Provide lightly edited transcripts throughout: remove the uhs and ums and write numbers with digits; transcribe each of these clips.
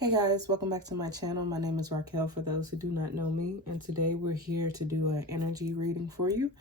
Hey guys, welcome back to my channel. My name is Raquel for those who do not know me, and today we're here to do an energy reading for you,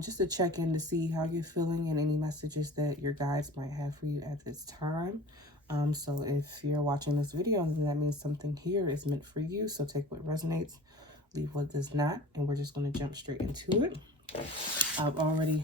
just to check in to see how you're feeling and any messages that your guides might have for you at this time. So if you're watching this video, then that means something here is meant for you. So take what resonates, leave what does not, and we're just going to jump straight into it. I've already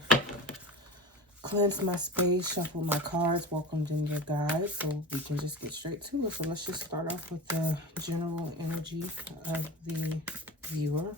cleansed my space, shuffled my cards, welcomed in your guides, so we can just get straight to it. So let's just start off with the general energy of the viewer.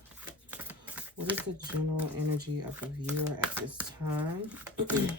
What is the general energy of the viewer at this time? The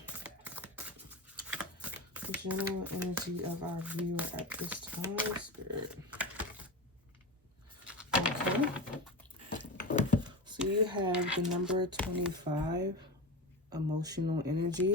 general energy of our viewer at this time, Spirit. Okay. So you have the number 25, emotional energy.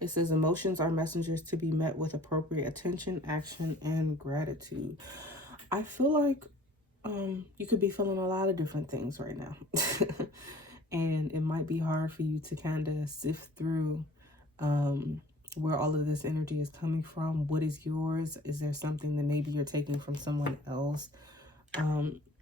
It says emotions are messengers to be met with appropriate attention, action, and gratitude. I feel like you could be feeling a lot of different things right now. And it might be hard for you to kind of sift through where all of this energy is coming from. What is yours? Is there something that maybe you're taking from someone else?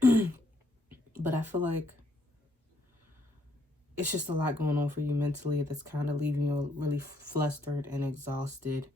But I feel like it's just a lot going on for you mentally that's kind of leaving you really flustered and exhausted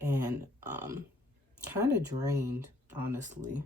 and kind of drained, honestly.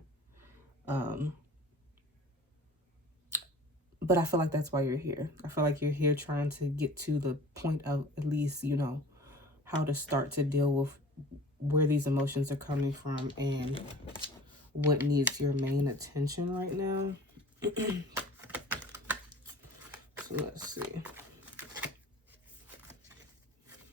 But I feel like that's why you're here. I feel like you're here trying to get to the point of at least, you know, how to start to deal with where these emotions are coming from and what needs your main attention right now. So let's see.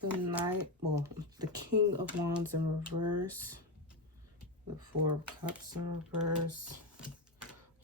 The Knight, well, the King of Wands in reverse, the Four of Cups in reverse,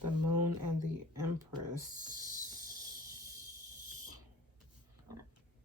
the Moon, and the Empress.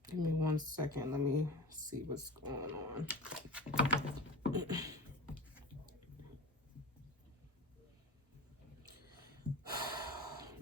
Give me 1 second. Let me see what's going on.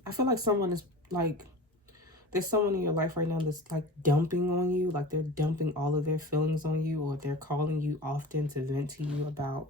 I feel like someone is like, there's someone in your life right now that's like dumping on you, like they're dumping all of their feelings on you, or they're calling you often to vent to you about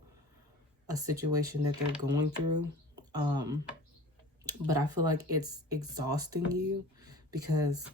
a situation that they're going through. But I feel like it's exhausting you because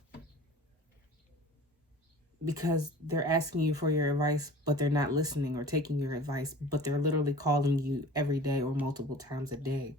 they're asking you for your advice, but they're not listening or taking your advice, but they're literally calling you every day or multiple times a day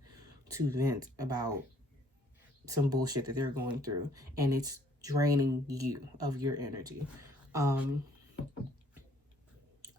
to vent about some bullshit that they're going through, and it's draining you of your energy. I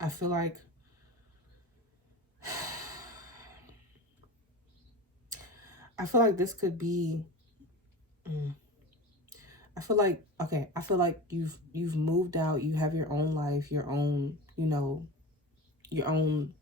feel like this could be I feel like, okay, I feel like you've moved out, you have your own life, your own, you know, your own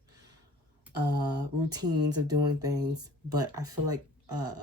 routines of doing things, but I feel like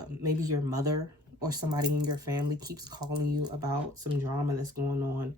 maybe your mother or somebody in your family keeps calling you about some drama that's going on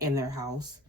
in their house.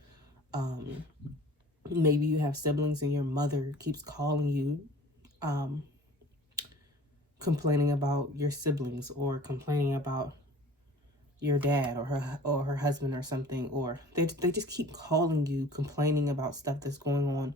Maybe you have siblings and your mother keeps calling you, complaining about your siblings or complaining about your dad or her husband or something, or they just keep calling you, complaining about stuff that's going on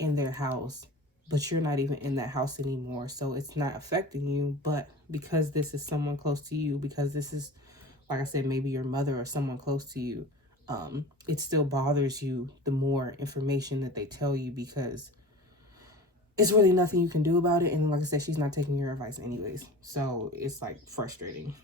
in their house, but you're not even in that house anymore, so it's not affecting you. But because this is someone close to you, because this is, like I said, maybe your mother or someone close to you, it still bothers you the more information that they tell you, because it's really nothing you can do about it. And like I said, she's not taking your advice anyways, so it's like frustrating.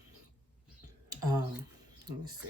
Let me see.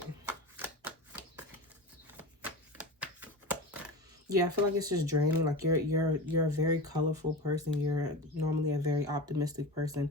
Yeah, I feel like it's just draining. Like you're a very colorful person. You're normally a very optimistic person,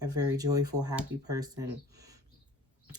a very joyful, happy person.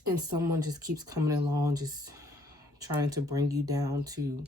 And someone just keeps coming along, just trying to bring you down to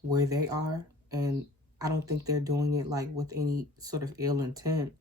where they are. And I don't think they're doing it like with any sort of ill intent,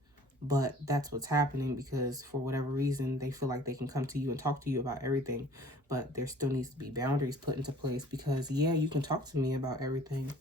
but that's what's happening because for whatever reason, they feel like they can come to you and talk to you about everything. But there still needs to be boundaries put into place, because yeah, you can talk to me about everything,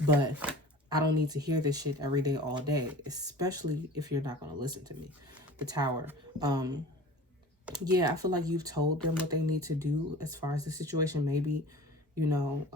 but I don't need to hear this shit every day, all day, especially if you're not going to listen to me. The Tower. Yeah, I feel like you've told them what they need to do as far as the situation. Maybe, you know,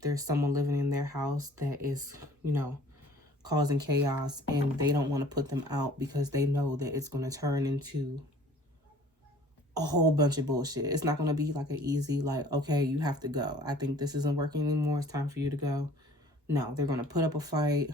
there's someone living in their house that is, you know, causing chaos, and they don't want to put them out because they know that it's going to turn into a whole bunch of bullshit. It's not going to be like an easy, like, okay, you have to go. I think this isn't working anymore. It's time for you to go. No, they're going to put up a fight.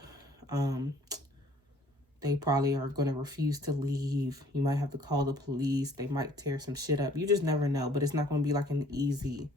They probably are going to refuse to leave. You might have to call the police. They might tear some shit up. You just never know, but it's not going to be like an easy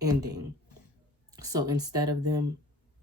ending. So instead of them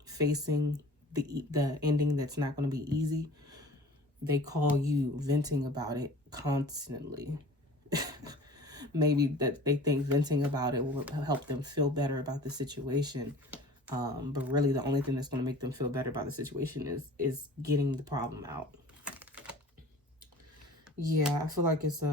facing the ending that's not going to be easy, they call you venting about it constantly. Maybe that they think venting about it will help them feel better about the situation. But really the only thing that's going to make them feel better about the situation is getting the problem out. Yeah, I feel like it's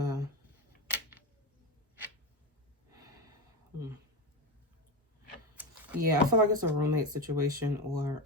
yeah, I feel like it's a roommate situation, or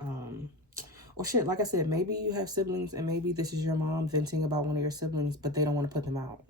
shit, like I said, maybe you have siblings and maybe this is your mom venting about one of your siblings, but they don't want to put them out.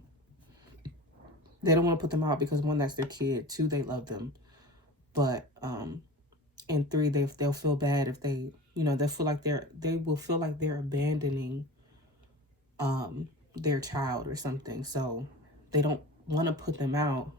They don't want to put them out because, one, that's their kid, two, they love them, but and three, they'll feel bad if they, you know, they will feel like they're abandoning their child or something. So they don't want to put them out,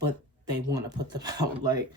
but they want to put them out. Like,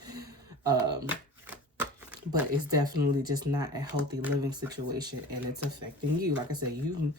but it's definitely just not a healthy living situation, and it's affecting you. Like I said, you've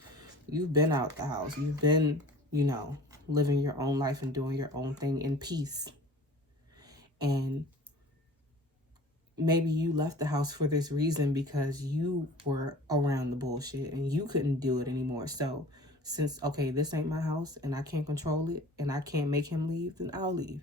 been out the house. You've been, you know, living your own life and doing your own thing in peace. And maybe you left the house for this reason because you were around the bullshit and you couldn't do it anymore. So since, okay, this ain't my house and I can't control it and I can't make him leave, then I'll leave.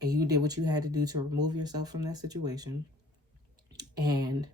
And you did what you had to do to remove yourself from that situation. And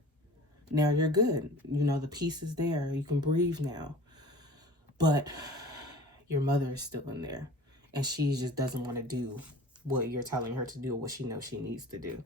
now you're good. You know, the peace is there. You can breathe now. But your mother is still in there. And she just doesn't want to do what you're telling her to do, what she knows she needs to do.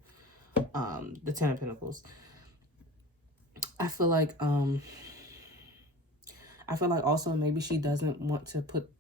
The Ten of Pentacles. I feel like also maybe she doesn't want to put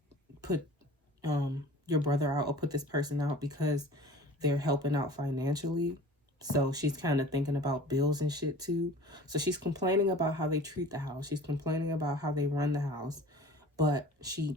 your brother out or put this person out because they're helping out financially. So she's kind of thinking about bills and shit too. So she's complaining about how they treat the house. She's complaining about how they run the house. But she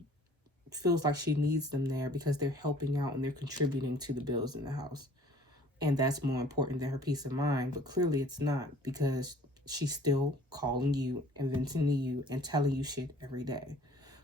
feels like she needs them there because they're helping out and they're contributing to the bills in the house. And that's more important than her peace of mind. But clearly it's not, because she's still calling you and venting to you and telling you shit every day.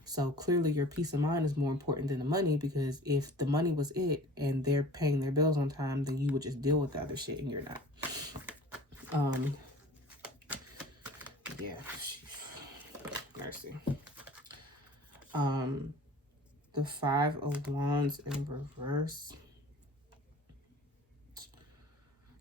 So clearly your peace of mind is more important than the money, because if the money was it and they're paying their bills on time, then you would just deal with the other shit, and you're not. Yeah. Mercy. The Five of Wands in reverse.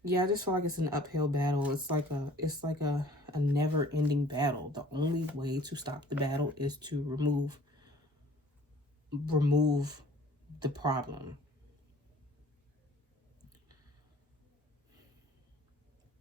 Yeah, I just feel like it's an uphill battle. It's like a never-ending battle. The only way to stop the battle is to remove the problem.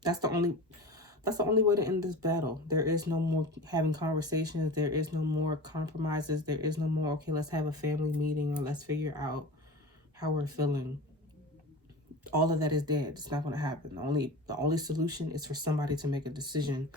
That's the only way to end this battle. There is no more having conversations. There is no more compromises. There is no more, okay, let's have a family meeting or let's figure out how we're feeling. All of that is dead. It's not going to happen. The only solution is for somebody to make a decision,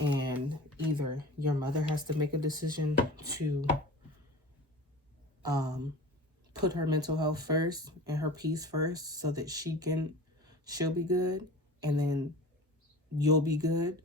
and either your mother has to make a decision to put her mental health first and her peace first so that she'll be good, and then you'll be good,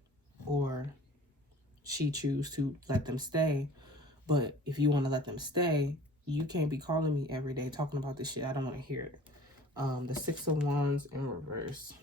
or she choose to let them stay. But if you want to let them stay, you can't be calling me every day talking about this shit. I don't want to hear it. The Six of Wands in reverse.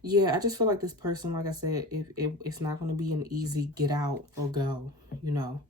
Yeah, I just feel like this person, like I said, it's not going to be an easy get out or go. You know,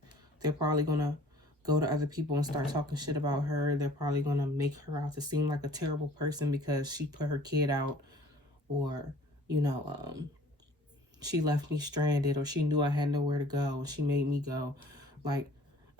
they're probably going to go to other people and start talking shit about her. They're probably going to make her out to seem like a terrible person because she put her kid out, or, you know, she left me stranded, or she knew I had nowhere to go and she made me go.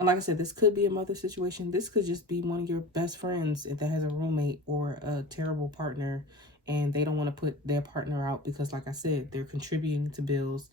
And like I said, this could be a mother situation. This could just be one of your best friends that has a roommate or a terrible partner, and they don't want to put their partner out because, like I said, they're contributing to bills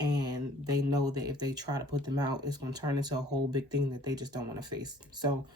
and they know that if they try to put them out, it's going to turn into a whole big thing that they just don't want to face. So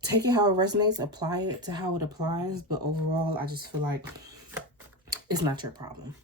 take it how it resonates, apply it to how it applies, but overall, I just feel like it's not your problem.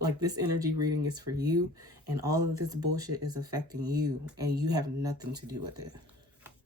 Like, this energy reading is for you, and all of this bullshit is affecting you, and you have nothing to do with it.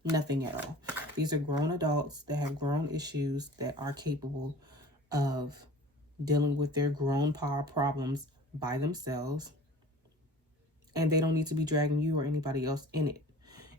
Nothing at all. These are grown adults that have grown issues that are capable of dealing with their grown power problems by themselves, and they don't need to be dragging you or anybody else in it,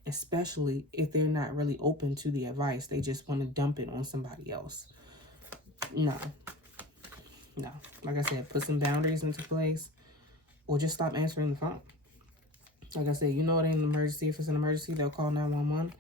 especially if they're not really open to the advice. They just want to dump it on somebody else. No. Like I said, put some boundaries into place, or just stop answering the phone. Like I said, you know it ain't an emergency. If it's an emergency, they'll call 911.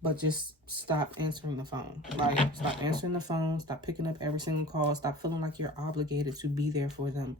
But just stop answering the phone. Like, stop answering the phone. Stop picking up every single call. Stop feeling like you're obligated to be there for them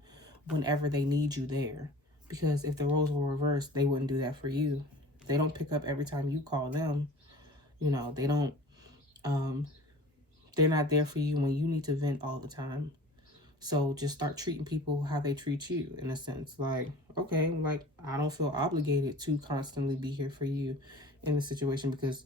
whenever they need you there. Because if the roles were reversed, they wouldn't do that for you. They don't pick up every time you call them. You know, they don't, they're not there for you when you need to vent all the time. So just start treating people how they treat you, in a sense. Like, okay, like, I don't feel obligated to constantly be here for you in the situation, because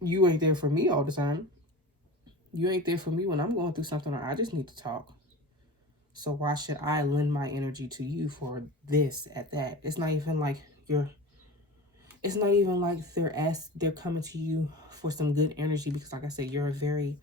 you ain't there for me all the time. You ain't there for me when I'm going through something or I just need to talk. So why should I lend my energy to you for this at that? It's not even like it's not even like they're coming to you for some good energy, because like I said, you're a very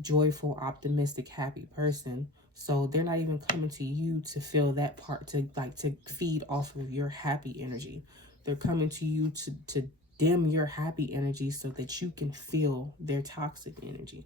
joyful, optimistic, happy person. So they're not even coming to you to feel that part, to feed off of your happy energy. They're coming to you to dim your happy energy so that you can feel their toxic energy.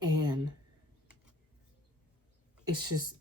And it's just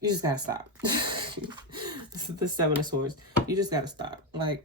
you just gotta stop. This is the Seven of Swords. You just gotta stop. Like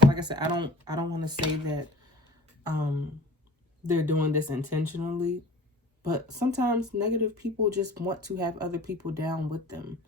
I said, I don't want to say that they're doing this intentionally, but sometimes negative people just want to have other people down with them.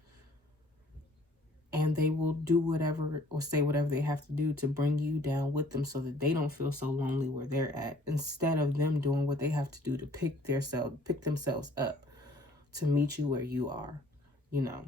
And they will do whatever or say whatever they have to do to bring you down with them so that they don't feel so lonely where they're at, instead of them doing what they have to do to pick themselves up to meet you where you are, you know.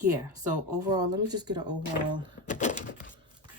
Yeah, so overall, let me just get an overall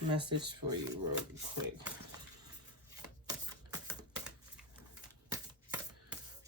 message for you real quick.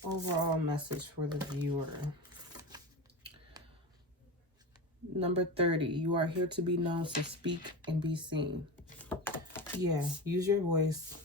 Overall message for the viewer. Number 30, you are here to be known, so speak and be seen. Yeah, use your voice.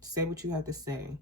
Say what you have to say.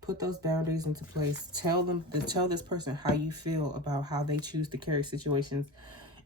Put those boundaries into place. Tell this person how you feel about how they choose to carry situations,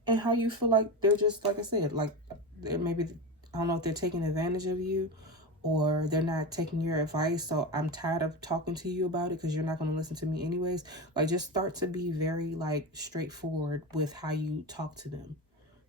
and how you feel like they're just, like I said, like they're maybe, I don't know if they're taking advantage of you or they're not taking your advice. So I'm tired of talking to you about it because you're not going to listen to me anyways. Like, just start to be very like straightforward with how you talk to them.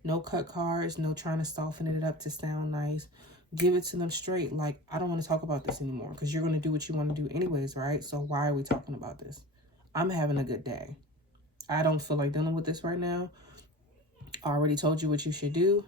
No cut cards, no trying to soften it up to sound nice. Give it to them straight. Like, I don't want to talk about this anymore, because you're going to do what you want to do anyways, right? So why are we talking about this? I'm having a good day. I don't feel like dealing with this right now. I already told you what you should do.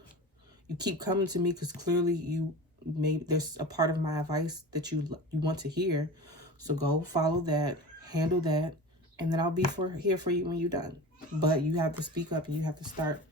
You keep coming to me because clearly there's a part of my advice that you want to hear. So go follow that, handle that, and then I'll be here for you when you're done. But you have to speak up, and you have to start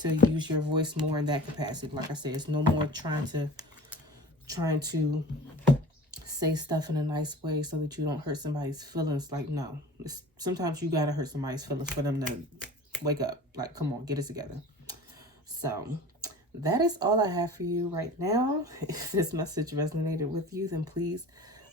to use your voice more in that capacity. Like I said, it's no more trying to say stuff in a nice way so that you don't hurt somebody's feelings. Like, no. Sometimes you gotta hurt somebody's feelings for them to wake up. Like, come on, get it together. So that is all I have for you right now. If this message resonated with you, then please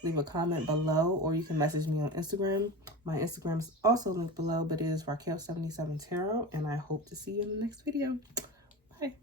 leave a comment below, or you can message me on Instagram. My Instagram is also linked below, but it is Raquel77 Tarot, and I hope to see you in the next video. Bye.